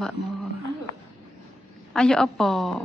mbakmu. Ayo apa?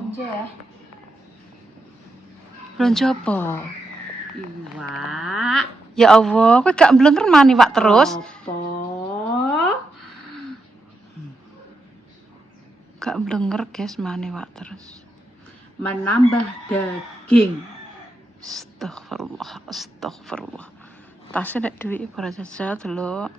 Belanja apa? Iwak. Ya Allah, kowe gak mblenger mani Wak terus. Apa? Gak mblenger guys mani Wak terus. Menambah daging. Astagfirullah, astagfirullah. Tasnya nek duit para jajal delok.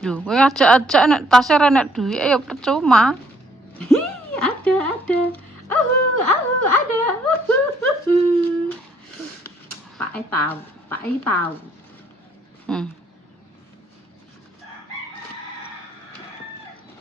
Lho, kowe ajak-ajak nek tasnya ra nek duit ya percuma. Ada. Ada. Pak tahu.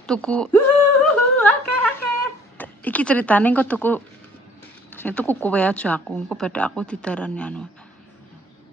Tuku Oke. iki ceritane kok tuku sing tuku kowe aja aku, engko badhe aku didarani anu.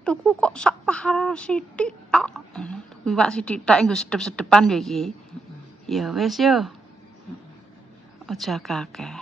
Tuku kok sak pahar sithik tok. Tuku iwak sithik tok nggo sedep-sedepan ya iki. Ya wis yo. Aja akeh.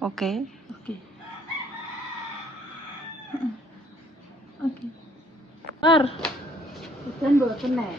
Oke. Par. Kan mboten nek.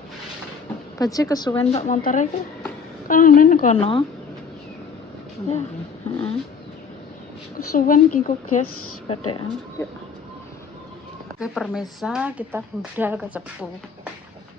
Baje kesuwen tok montore iki. Kan ngene kono. Ya. Heeh. Kesuwen iki kok, guys, padhean. Yuk. Oke, permisa, kita budal ke Cepu.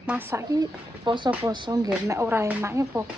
Masak iki poso-poso nggih nek ora enaknya apa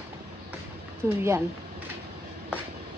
doyan.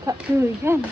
Gak doyan.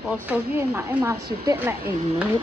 Poso iki enake mas sithik nek ini.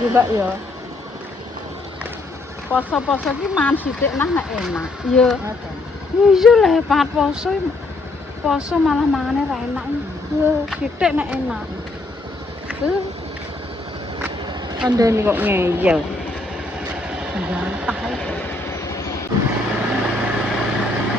Iya, Mbak ya. Poso-poso iki mangan sithik nah nek enak. Iya. Iya lah pangat poso. Poso malah mangane ra enak. Lho, sithik nek enak. Andane kok ngeyel. Gantah itu.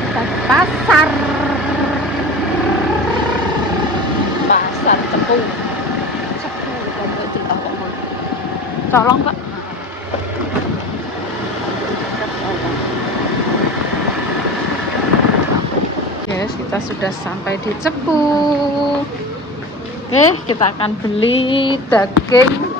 Kita ke pasar. Pasar Cepu. Cepu kamu cerita kok. Tolong, Pak. Guys, kita sudah sampai di Cepu. Oke, kita akan beli daging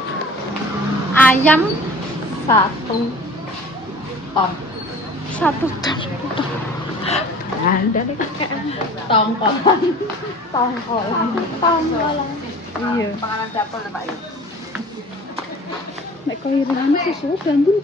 ayam 1 ton. 1 ton. Dari tongkolan. Iya. Panganan dapur Pak ya. Nek koyo irane sesuai gandul.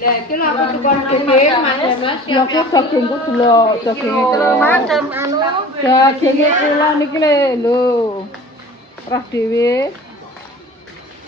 Lah iki lho aku tukang dhewe Mas. Ya kok dagingku delok, daginge delok. Macam anu. Daginge kula niki lho. Rah dhewe.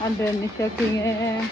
Andene daginge.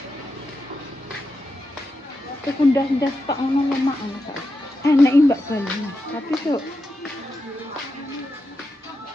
Kekundas-ndas tok ngono lemak ngono sak. Enek Mbak Bali. Tapi kok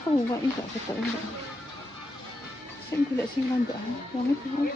wah iki gak ketok. Sing golek sing landok wong iki.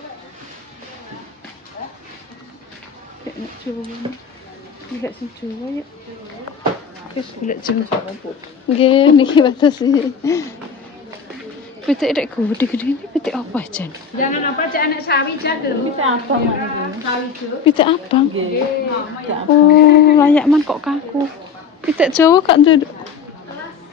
Kayak nek Jawa. Golek sing Jawa ya. Wis golek Jawa. Nggih, niki batasi. Pitik rek gede-gede ini pitik apa jan? Jangan apa cek anak sawi jadul. Pitik abang sawi jo. Pitik abang. Nggih. Oh, layak man kok kaku. Pitik Jawa gak nduk.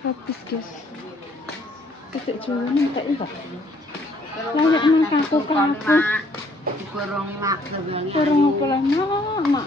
Habis, guys. Pitik Jawa nih tak iwak. Layak man kaku. Borong mak sebenarnya. Borong apa lah, Mak?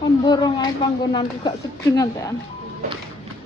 Kon borong ae panggonanku gak sedeng antean.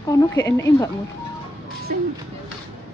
Kono gak eneke mbakmu. Sing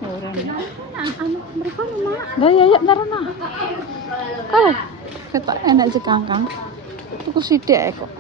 Ora nih. anu mereka Mak. Lah ya ntarana. Ketok enak cekangkang. Tuku sithik ae kok.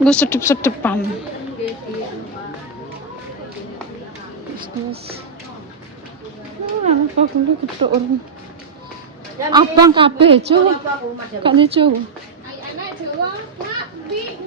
Nggo sedep-sedepan. Bisnis. Kok dulu ketok urung. Abang kabeh, Jawa. Gak ndek Jawa. Anak Jawa, Mak, Bi,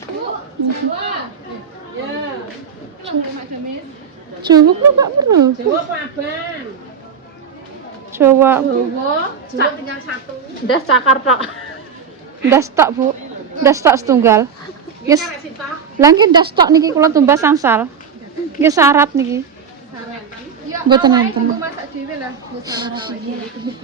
Bu, Jawa. Ya. Mak Jamis. Jawa kok gak meru. Jawa apa abang? Jawa. Jawa tinggal 1. Ndas cakar tok. Ndas tok, Bu. Ndas tok setunggal. Yes. Lah nggih ndas tok niki kula tumbas angsal. Nggih syarat niki. Mboten enten. Masak dhewe lah.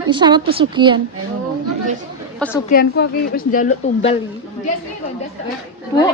Iki syarat pesugihan. Pesugihanku iki wis njaluk tumbal iki. Ndas iki lho, ndas tok. Bu.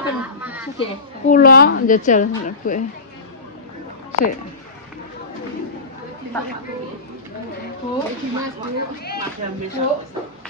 Kula njajal Bu. Sik. Bu, iki Mas, Bu. Bu,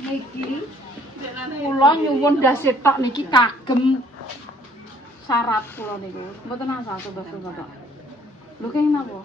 niki kula nyuwun dasi tok niki kagem syarat kula niku. Mboten asal coba-coba tok. Lho kene napa?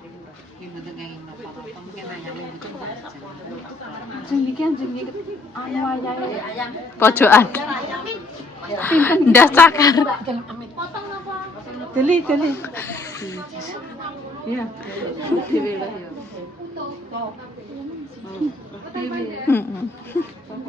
Anjing niki anu ayahe. Pojokan. Pinten Ndas cakar. Deli. Iya. Dewe lah ya. Heeh.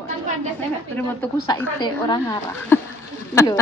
Kan pandase nek terima tuku saite ora ngarah. Iya.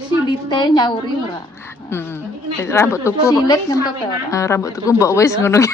Silite nyauri ora. Heeh. Rambut tuku Silit ngentut ora. rambut tuku mbok wis ngono ki.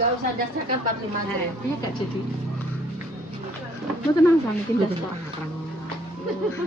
Gak usah dasarkan 45 iya gak jadi. Mboten asal niki das tok.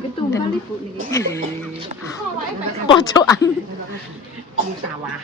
Ketumbal Ibu niki. Pojokan. Di sawah.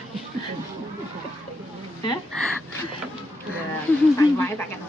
Heh? Ya, saiki wae tak kena.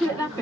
Tidak apa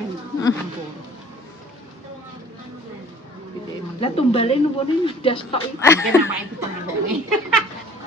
lah tumbale nuwune das tok iki. Mungkin awake iki penangone.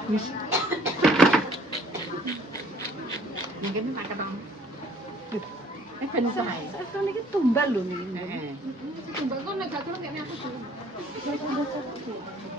Wis. Mungkin tak kena. Ben sae. Saya niki tumbal lho niki. Heeh. Tumbal kok nek gak kena nek aku dulu.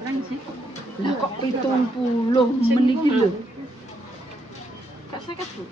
Nang sih. Lah kok 70 meniki lho. Gak sakit, Bu.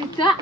Tidak.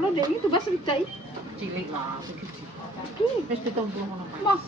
Lo dek ini tugas tidak iki. Cilik lah, segede. Iki wis 70 ngono, Pak. Mas.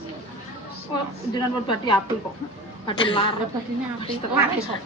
Kok jenengan berbadi api kok. Badhe lar badine api tekan iso.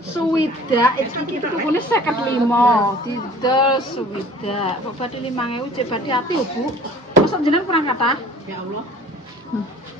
Suwidak iki tukune 55. Didol suwidak. Kok badhe 5.000 jek badhe ati lho, Bu. Masa jenengan kurang kata? Ya Allah.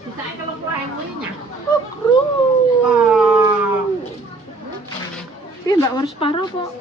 Ditake kalau 20.000 iki nyah. Oh, kru. Piye Mbak harus separuh kok?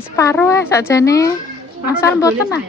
Separo ae sakjane. Masal mboten ah.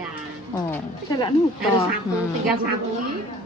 Oh. Saya gak lupa. Tinggal satu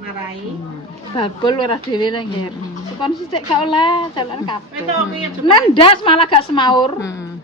marai. Babol ora dhewe nang nggih. Sukon sithik gak oleh, jalan kabeh. Nendas malah gak semaur.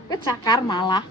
Kowe cakar malah.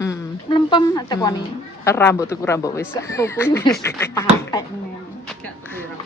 Mlempem cekoni. Rambut tuku rambut wis. Tuku wis patek ngene. Gak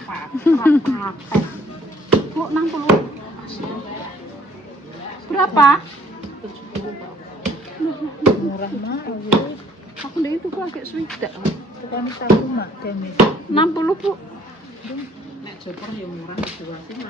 patek. Bu 60. Berapa? Murah mah. Aku ndek itu kok agak swidak. Tukang tahu mak kene. 60, Bu. Nek joper ya murah jual sih.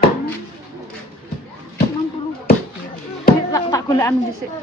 60. Tak golek anu dhisik.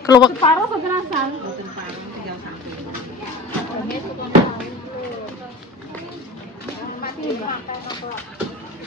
Keluwek. Separo apa asal? Boten parung tinggal satu.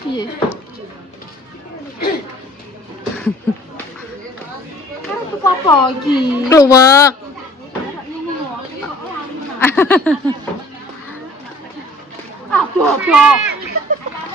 Iya. Karo tuku apa iki? Keluwek.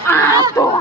Aduh.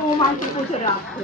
Oh, mantuku jeraku.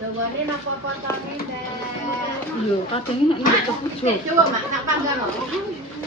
Dawane napa potone, Dek? Yo, kadang nek iki tuku Dek, coba Mak, nak panggang lho.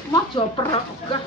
mah joper ogah.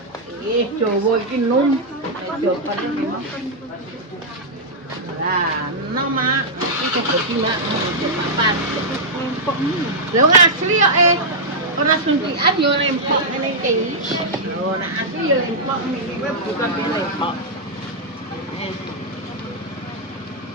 Jawa iki num. Joper memang. Lah, no Mak, iki dadi Mak, papan. Kok ngono? Lho asli kok ora suntikan yo rempok ngene iki. Lho, nek asli yo rempok ngene kuwi bukan rempok.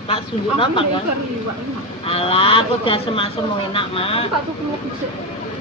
Tak sunjuk napa kan? Alah, aku udah semasem enak, Mak. Tak tuku dhisik.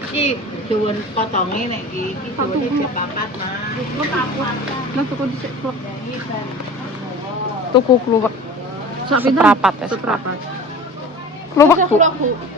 Iki dawan potonge nek iki dawane dipapat, Mak. Lah tuku dhisik kok. Tuku keluwek. Sak pinten? Seprapat ya. Seprapat. Keluwek, Bu.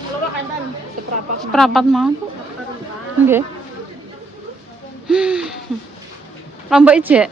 Keluwek enten seprapat. Seprapat mau, Bu. Nggih. Lombok ijek.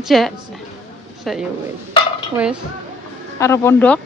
Ijek. Saya wis. Karo pondok.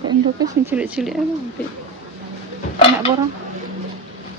Pondoknya sing cilik-cilik ae. Enak apa ora?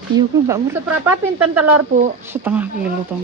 Iya ku Mbak Mur. Seprapat pinten telur, Bu? Setengah kilo tong.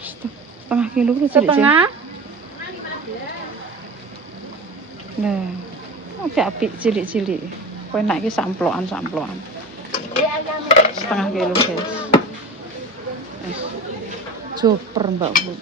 Setengah kilo ku cilik-cilik. Setengah. Nah, apik cilik-cilik. Kowe enak iki samplokan. Setengah kilo, guys. Wis. Joper Mbak Bu.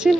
Kecil.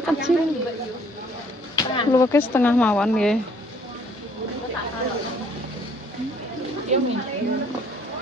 Lu pakai setengah mawon nggih.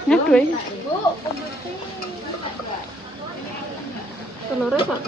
Nyatu ya. Telurnya kok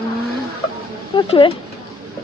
lucu ya.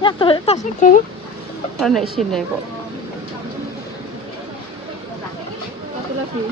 Nyatu ya tasnya kok. Ada di sini kok. Satu lagi.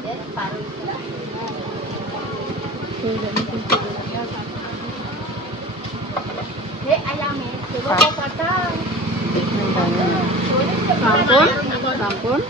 Sampun.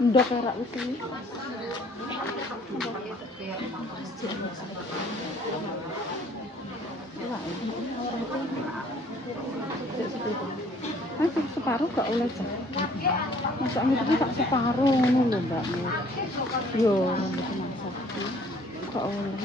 Udah perak itu. Separuh gak oleh cah. Masak itu tak separuh ngono lho Mbak. Yo, gitu masak. Gak oleh.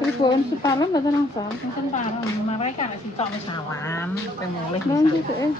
Ribuan separuh mboten asal. Mungkin parang marah kan sitok wis awan, pemulih Lah bisa. gitu eh.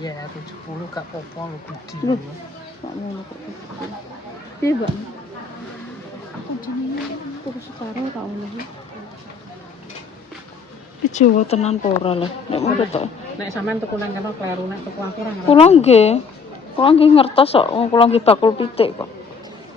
Iya, 70 gak apa-apa lho gede. Loh, kok ngono kok. Piye, Bang? Pancene tuku separuh ra oleh. Iki Jawa tenan apa ora lah. Nek mau tok. Nek sampean tuku nang kene kleru nek tuku aku ora ngerti. Kula nggih ngertos kok. Kula nggih bakul pitik kok.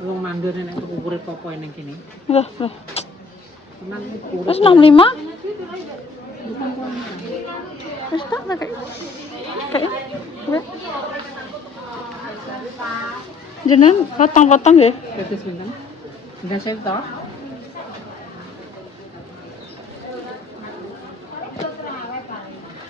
Wong mandur nek tuku urip apa ning kene. Lah. Tenan urip. Wis 65. Wis tak kayak. Jenengan potong-potong nggih. Dadi sinten? Enggak seto.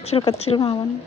Kecil mawon.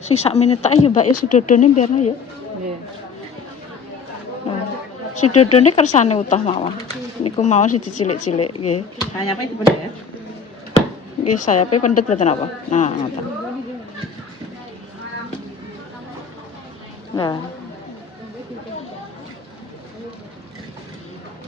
Si sak menit tak ya Mbak ya sidodone biarno ya. Nggih. Sidodone kersane utah mawon. Niku mawon siji cilik-cilik nggih. Sayape dipendhet ya? Nggih sayape pendet mboten apa. Nah, ngoten. Nah.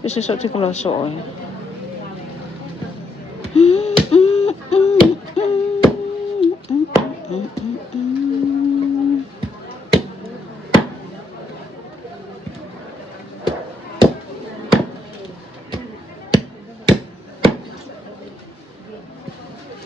Wis sesuk dikelosok ya.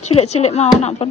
Cilik-cilik mau nak pun.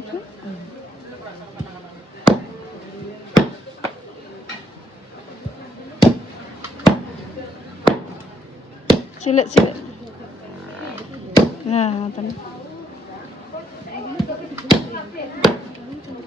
Cilik-cilik. Nah, ngoten.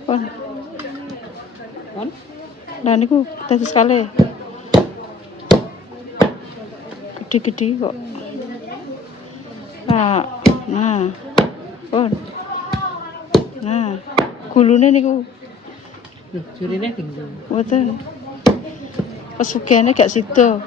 Pun? Lah niku dadi sekali. Gede-gede kok. Nah. Pun. Nah, gulune niku Lho, jurine tinggi. mboten. Pesugihannya gak sida.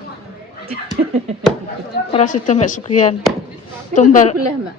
Ora sida mek sugihan. Tumbal Belah, Mbak.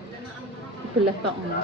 Belah tok ngono.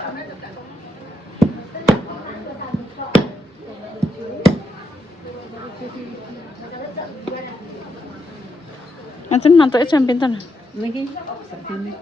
Nanti nantoke jam pinten? Niki sakjane.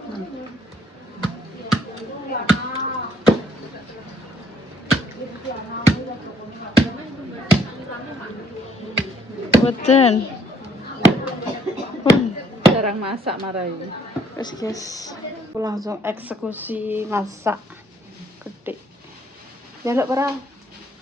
Boten. Pun Jarang masak marai. wis guys. Langsung eksekusi masak gede. Jaluk ora?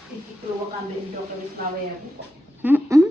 Iki keluwek ambek ndok wis lawe aku.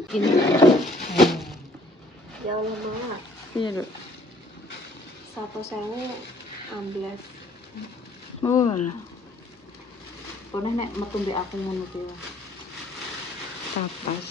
Gini. Ya Allah Mak, Iya, Duk. 1.000 amblas. Oh, lah. Pone nek metu mbek aku ngono kuwi. Tapas.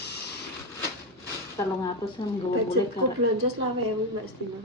300 kan nggowo boleh Budgetku belanja selawe Mbak Stina.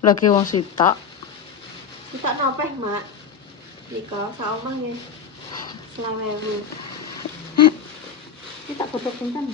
Lagi wong sitak. Kita nopeh Mak. Nika sak omah nggih. Selawe. Kita godhog pinten?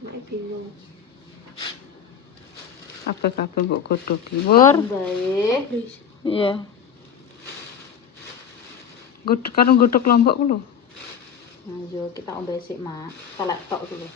Mak bingung. Kabeh-kabeh mbok godhogi. Wur. Bae. Iya. Godhog karo godhog lombok ku lho. Nah, yo kita ombe sik, Mak. Telek tok ku lho.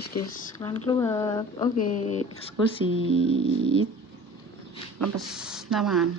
Guys, kalian keluar. Oke, eksekusi. Lepas naman.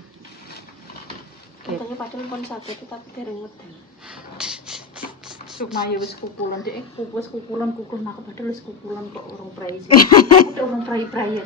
Katanya padahal pun sakit tapi dereng ngeden. Sukma ya wis kukulan dek, wis kukulan aku padahal wis kukulan kok urung prai. Udah urung prai-prai ya.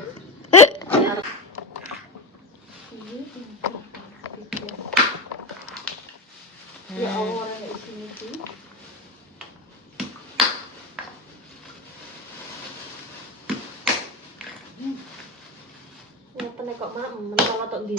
Ya Allah, orang di sini sih. Nyata kok mak mencolot tok ndi.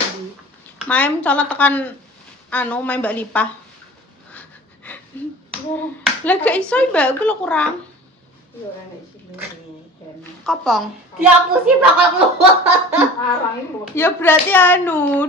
Main colot tekan main Mbak Lipah. Lah gak iso Mbak, aku lo kurang. Ya ora nek sini kan. Kopong. Dihapusi bakal keluar. Arang iki. Ya berarti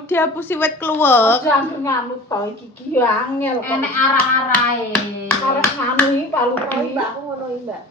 dihapusi wet keluar. Jangan nganu to iki angel kok. Enek arah-arahe. Arek nganu iki palu iki. Mbak, aku ngono iki, Mbak.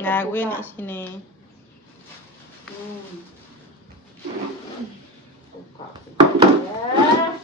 Nah, gue nek sini. Buka. Ya.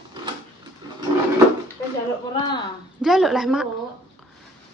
Jaluk ora. Jaluk lah, Mak.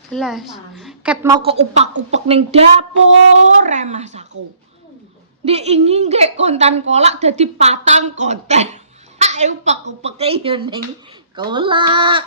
Jelas. Ket mau ke upak-upak ning dapur Mas aku. Dia ingin gak konten kolak dadi patang konten. Ae upak-upak yo ning kolak.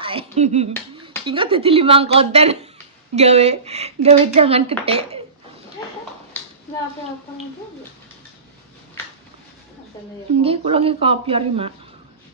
Ingat dadi 5 konten. Gawe jangan ketek. Enggak apa-apa aja. Nggih kula nggih kopior iki, Mak.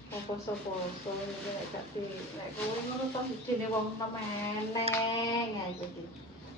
Poso-poso nek gak nek kowe ngono to sijine wong meneng ae iki.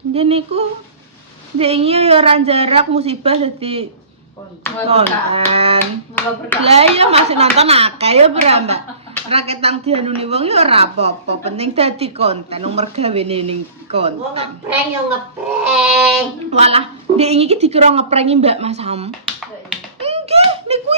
Dia niku ingin ya ora jarak musibah dadi konten. Lah iya masih nonton akeh ya Mbak. Raketang dianuni wong ya ora apa-apa, penting dadi konten, nomor gawene ning Wong konten. ngeprank yo ngeprank. Walah, ndek iki dikira ngepranki Mbak Mas Ham. Nggih, niku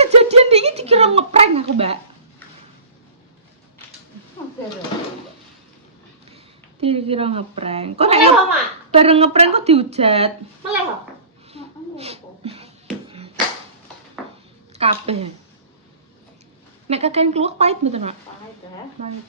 kejadian ndek iki dikira ngeprank aku, Mbak. Dikira ngeprank. Kok Meleh kok, Mak. bareng ngeprank kok dihujat. Meleh kok. Kabeh. Nek kakek keluar pahit betul, Mak. Pahit ya. Pahit.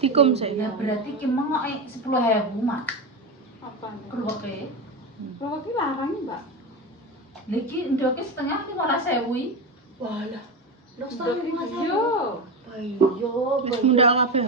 Tikum saya. Ya berarti ki mengok 10.000, Mak. Apa? Keluweke. Kalau iki larang, Mbak. Niki ndoke setengah 15.000. Walah. Lho setengah 5.000. Yo. Ayo, Wis mundak kabeh.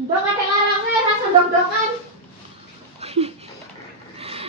Ndok ada larangnya rasa ndok-ndokan.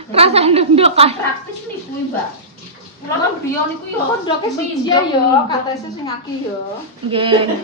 Rasa ndok-ndokan. Praktis niku, Mbak. Kula kan biyen niku yo. Kok ndoke siji yo, katese sing aki yo. Nggih.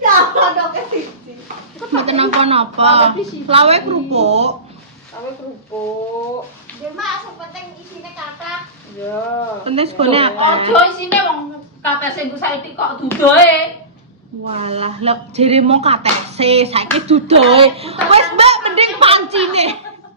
Ya Allah, ndoke siji. Mboten napa-napa. Lawe kerupuk. Kawe kerupuk. Ya Mak, sing penting isine kathah. Yo. Penting segone akeh. Ojo isine wong kathah sing saiki kok dudoe. Walah, lek jeremo katese, saiki dudoe. Wis Mbak, mending pancine.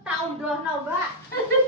Tak undohno, Mbak.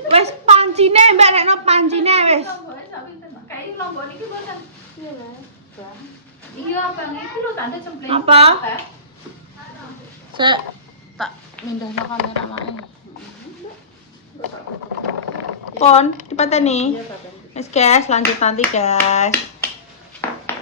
Wis pancine, Mbak, rekno pancine wis. Lomboke sak pinten, Mak? Kayak lombok niki boten. Iya lah. Bang. Iya, Bang, iki lho tanda cemplung. Apa? Sek tak mindahno kamera mae. Pon, dipateni. Wis guys, lanjut nanti guys.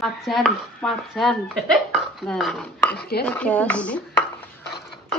Wajan. Nah, wis guys.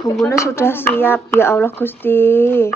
Bumbunya sudah siap, ya Allah Gusti.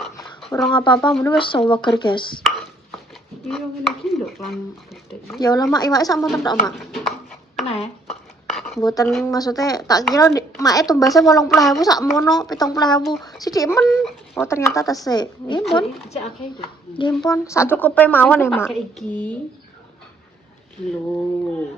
Orang apa-apa bumbunya wis seger, guys. Iya ngene iki lho kan gede. Ya Allah Mak, iwake sak monten tok, Mak. Nah, Mboten maksudnya tak kira make tumbasnya 80.000 sak mono 70.000. Sithik men. Oh ternyata tese. Nggih, Pon. cek akeh iki. Nggih, Pon. Sak cukupe mawon ya, Mak. Pakai iki. Lho.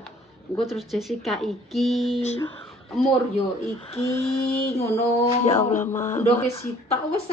Engko terus Jessica iki. Mur yo iki ngono. Ya Allah, Mak. Ndoke sitok wis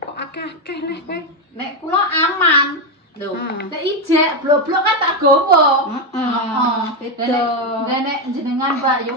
kok akeh-akeh leh kowe. Nek kula aman. Lho, Hmm. nek ijek blok-blok kan tak gowo. Heeh. Beda. Nek jenengan Mbak ya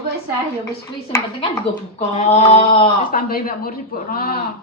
wis kuwi sing penting kan digo buka. Wis tambahi Mbak Mur sibukno.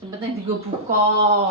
Sing penting digo buka.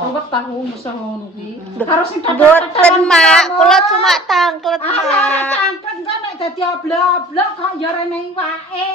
Ruwet tahu musuh ngono kuwi. Harus sing Mboten, Mak. Kula cuma tangklet, Ah, Mak. tangklet kok nek dadi oblok-oblok kok ya rene iwake.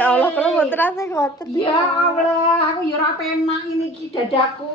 Ya Allah, kula mboten ate ngoten. Ya Allah, aku ya ora penak ini iki dadaku.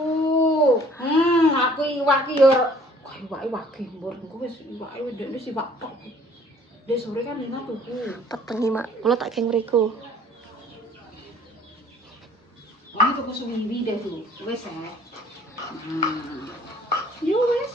Aku iwak iki ya kok iwake wage mbur engko wis iwake ndekne iwak tok. Dek sore kan Lina tuku. Petengi mak, kula tak geng mriku. Ini tuku suwiwi deh tuh. Wes ya. Yo wes.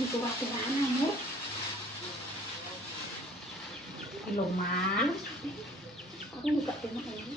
Itu waktu mana ya? Iloman. Aku buka tengok ini.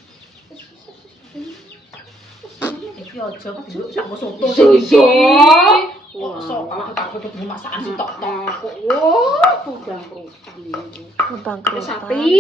Iki ojo Bu, Tak mau soto sih iki. Kok sok aku tuh masakan si tok-tok. Wah, udang kerutan ini. Bangkrut. Sapi,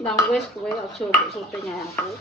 ndang wes kowe aja mbok sotenya aku.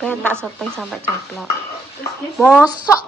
Pengen tak syuting sampai coplok. Wes guys. Mosok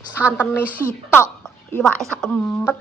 santene sitok, iwake sak empet.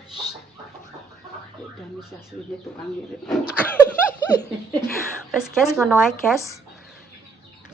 Udah bisa asline tukang ngirit. Wes guys, ngono wae guys.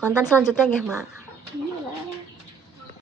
Konten selanjutnya nggih, Mak. Iya lah.